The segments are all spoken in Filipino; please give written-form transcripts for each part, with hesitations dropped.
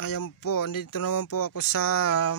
Ayan po, andito naman po ako sa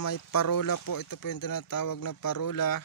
may parola po. Ito po yung tinatawag na parola.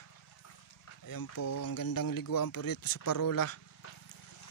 Ayan po, ang gandang liguan po rito sa parola.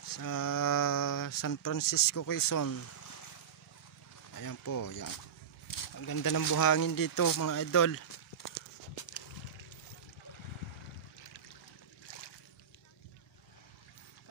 Sa San Francisco, Quezon. Ayan po, yan. Ang ganda ng buhangin dito mga idol.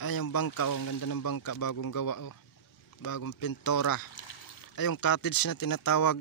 Ayan bangka, oh. Ang ganda ng bangka, bagong gawa, oh. Bagong pintora. Ay yung cottage na tinatawag.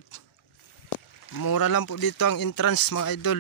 Mura lang po dito ang entrance mga idol.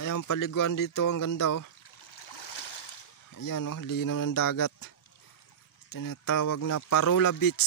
Ayan paliguan dito, ang ganda, oh. Ayan, oh, linaw ng dagat. Tinatawag na Parola Beach.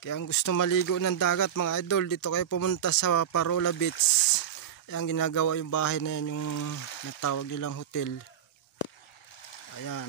Kaya ang gusto maligo ng dagat mga idol, dito kayo pumunta sa Parola Beach. Ayan, ginagawa yung bahay na yan, yung natawag nilang hotel. Ayan.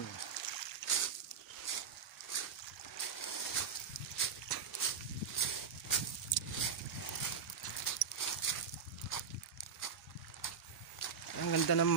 Ang ganda ng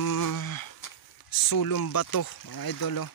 sulong bato mga idol, oh.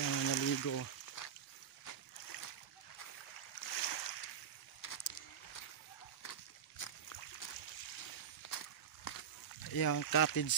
Ayan, naligo. Ayan, cottage.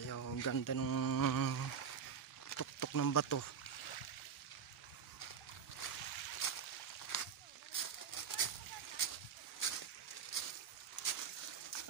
Ayan, ang ganda ng tuktok ng bato.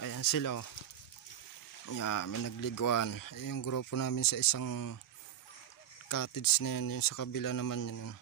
Ayan sila, oh. Yeah, may nagliguan. Ayan yung grupo namin sa isang cottage na yan. Yung sa kabila naman yun, oh.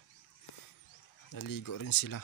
Naligo rin sila.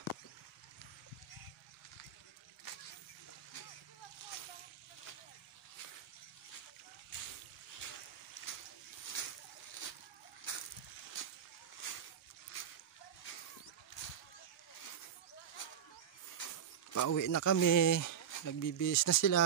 Pauwi na kami. Nagbibihis na sila.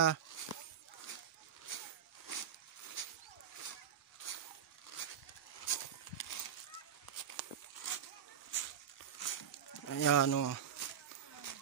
Ayan, oh.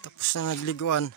Tapos na nagliguan.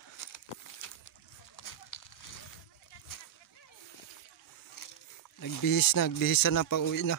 Nagbihis na, pauwi na.